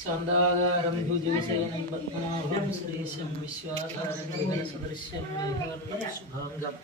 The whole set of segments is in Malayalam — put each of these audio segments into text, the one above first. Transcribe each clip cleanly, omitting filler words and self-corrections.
शान्ताकारं भुजगशयनं पद्मनाभं सुरेशं विश्वाधारं गगनसदृश्यं मेघवर्णं शुभाङ्गं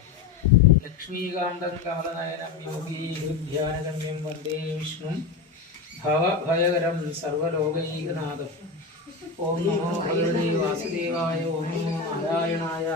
लक्ष्मीकान्तं कमलनयनं योगीध्यानगम्यं वन्दे विष्णुं भवभयकरं सर्वलोकैकनाथम्। ॐ नमो भगवते वासुदेवाय, ॐ नमो नारायणाय।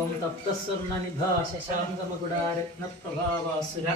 ॐ तप्तस्वर्णनिभा शशाङ्कमकुडारत्नप्रभावासुर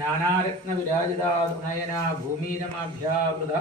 नानारत्नविराजिता नयना भूमिरमाभ्यावृത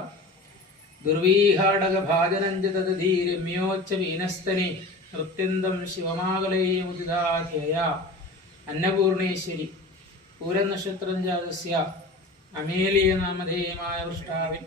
दुर्वीहाडकभाजनं च तदधीरम्योच्च वीनस्तने नृत्यन्तं शिवमागलैमुदिताध्यया अन्नपूर्णेश्वरी पूरनक्षत्रं जातस्य अमेलीयनामधेयമായ വൃഷ്ടാവിൻ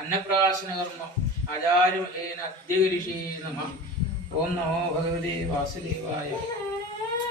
അന്നപ്രാശനകർമ്മം ആചാര്യമഹേന അദ്യഗിരിഷേ നമഃ. ഓം നമോ ഭഗവതേ വാസുദേവായ.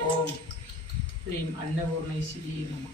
ഓം ശ്രീം അന്നപൂർണേശ്വരി നമഃ.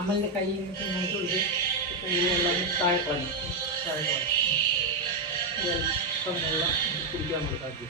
അമ്മലിൻ്റെ കയ്യിൽ നിന്നിട്ട് കയ്യിലെല്ലാം താഴെപ്പാടി അല്പം വെള്ളം കുടിക്കാൻ കൊടുക്കാക്കി.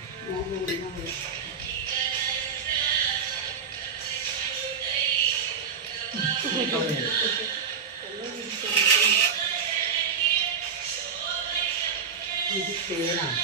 ഇത് തേനാണ്.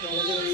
മുളക് വെള്ളം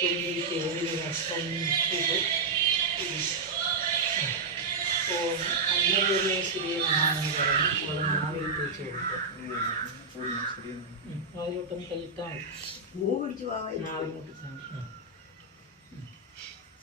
തുള്ളി തേനിൽ രസം അന്നപൂർണേശ്വരി എന്നാണെന്ന് പറഞ്ഞ് ഇവിടെ നാവിൽ തേച്ച് കൊടുക്കുക. നാവിലോട്ടം കൈയിട്ടാൽ നാവിൽ മുട്ടിച്ചാൽ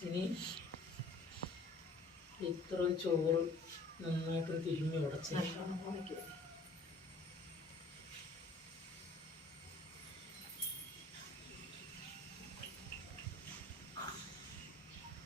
ഇനി ഇത്ര ചോറ് നന്നായിട്ട് തിരുമ്മി ഉടച്ച്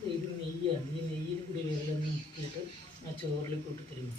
ഇത് നെയ്യാണ്. ഈ നെയ്യിൽ കൂടി വെള്ളം മുക്കിയിട്ട് ആ ചോറിൽ കൂട്ടി തരുന്നു.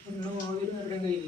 സ്വർണ്ണമാവിൻ്റെ കയ്യിൽ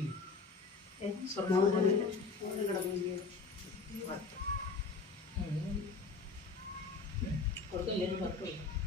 കൊടുക്കല്ലേ പത്ത്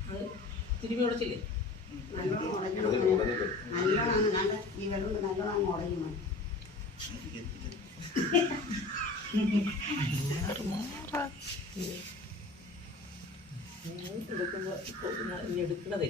അത് തിരുമ്പി ഉടച്ചില്ലേ? എടുക്കണത്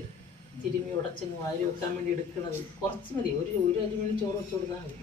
തിരുമ്മി ഉടച്ചങ്ങ് വായിൽ വെക്കാൻ വേണ്ടി എടുക്കണത് കുറച്ച് മതി. ഒരു അരിമണി ചോറ് വെച്ച് കൊടുത്താൽ മതി.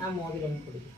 ആ മോതിരം കൊടുക്കും.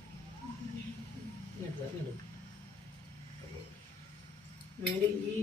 വേണ്ടി ഈ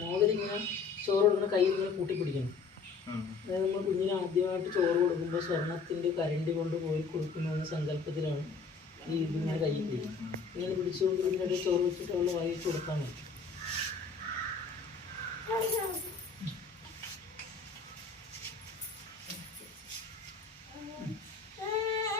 മോതിരം ഇങ്ങനെ ചോറ് കൊടുക്കുന്ന കയ്യിൽ ഇങ്ങനെ കൂട്ടിപ്പിടിക്കണം. അതായത് നമ്മൾ കുഞ്ഞിന് ആദ്യമായിട്ട് ചോറ് കൊടുക്കുമ്പോൾ സ്വർണത്തിൻ്റെ കരണ്ടി കൊണ്ട് കോരി കൊടുക്കുന്ന സങ്കല്പത്തിലാണ് ഈ ഇതിങ്ങനെ കയ്യിൽ പിടിക്കും. ഇങ്ങനെ പിടിച്ചുകൊണ്ട് ഇതിനിടെ ചോറ് വെച്ചിട്ട് അവൾ വായി വെച്ച് കൊടുക്കാൻ മതി.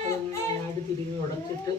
അതൊന്നായിട്ട് തിരിഞ്ഞ് ഉടച്ചിട്ട്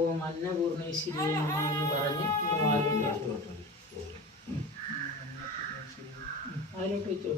ഓം അന്നപൂർണേശ്വരി എന്ന് പറഞ്ഞ് വായിലോട്ട് വെച്ചു കൊടുക്കും. വായിലോട്ട് വെച്ചോ.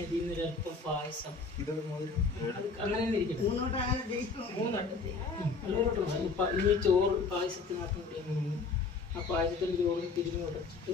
ഇതിനൊരല്പം പായസം അങ്ങനെ തന്നെ ഇരിക്കട്ടെ. ഇനി ചോറ് പായസത്തിനകത്തും കൂടി ആ പായസത്തിൻ്റെ ചോറും തിരിഞ്ഞ് ഉടച്ചിട്ട്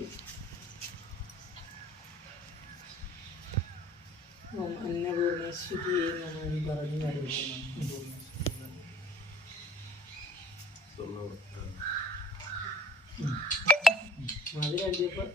അന്നപൂർണേശ്വരി എന്ന് പറഞ്ഞ് അതിലപ്പോൾ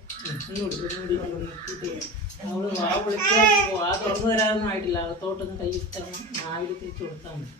അവള് വാ വിളിക്കാൻ ആ തുറന്നു തരാനൊന്നും ആയിട്ടില്ല. അകത്തോട്ടൊന്ന് കൈയിട്ടങ്ങ് നാവിൽ തിരിച്ചു കൊടുത്താൽ മതി.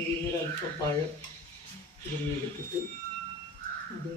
ഇതിനൊരല്പം പഴം തിരിഞ്ഞെടുത്തിട്ട് അതും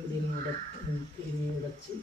തിരിഞ്ഞ് ഉടച്ച്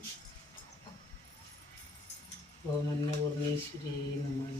ഓം അന്നപൂർണേശ്വരി നമ്മൾ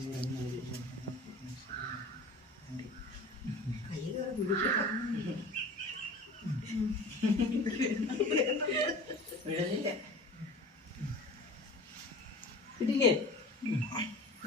കിട്ടില്ലേ?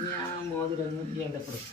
ഞാൻ മോതിരൊന്നും ചെയ്യേണ്ടപ്പെടും.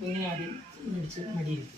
പിന്നെ ആദ്യം മേടിച്ച് മടിയിരിക്കും.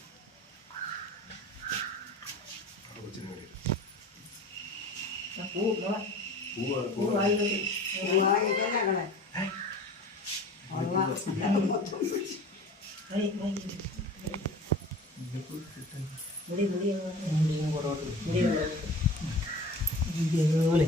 ഇതുപോലെ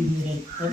ഇതിനൊരൽപ്പം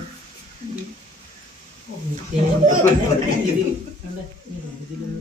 ഇതിലൊന്ന്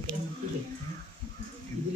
ഇതിൽ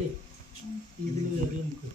ഇതിൽ വെള്ളം നമുക്ക്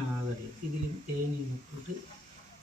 അതറിയാം. ഇതിൽ തേനി മുട്ടിട്ട്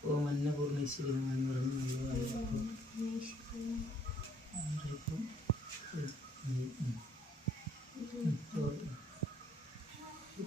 ഓം അന്നപൂർണേശ്വരി എന്ന് പറഞ്ഞ്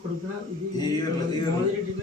കൊടുക്കണ ഇത് മോതിരിട്ടിട്ട്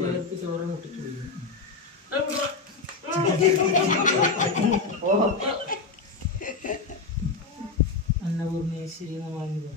ചേർത്ത് ചോറ് മുട്ടിട്ട് കൊടുക്കണം. അന്നപൂർണേശ്വരി എന്ന് പറഞ്ഞു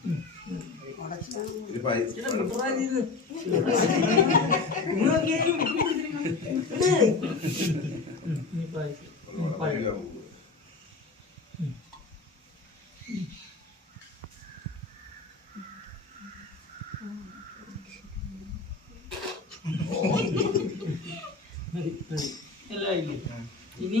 ഇനി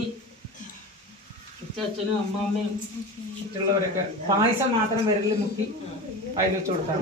അച്ഛനും അമ്മാമ്മയും മറ്റുള്ളവരൊക്കെ പായസം മാത്രം വിരലിൽ മുക്കി അതിൽ വെച്ച് കൊടുത്താൽ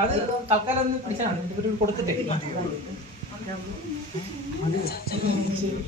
അത് തൽക്കാലം ഒന്ന് പിടിച്ചാണ് ഇവർ കൊടുത്തിട്ടേ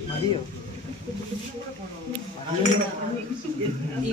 മതിയോ. ഈ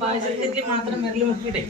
പായസത്തിൽ മാത്രം വിരൽ മുക്കിയിട്ടേ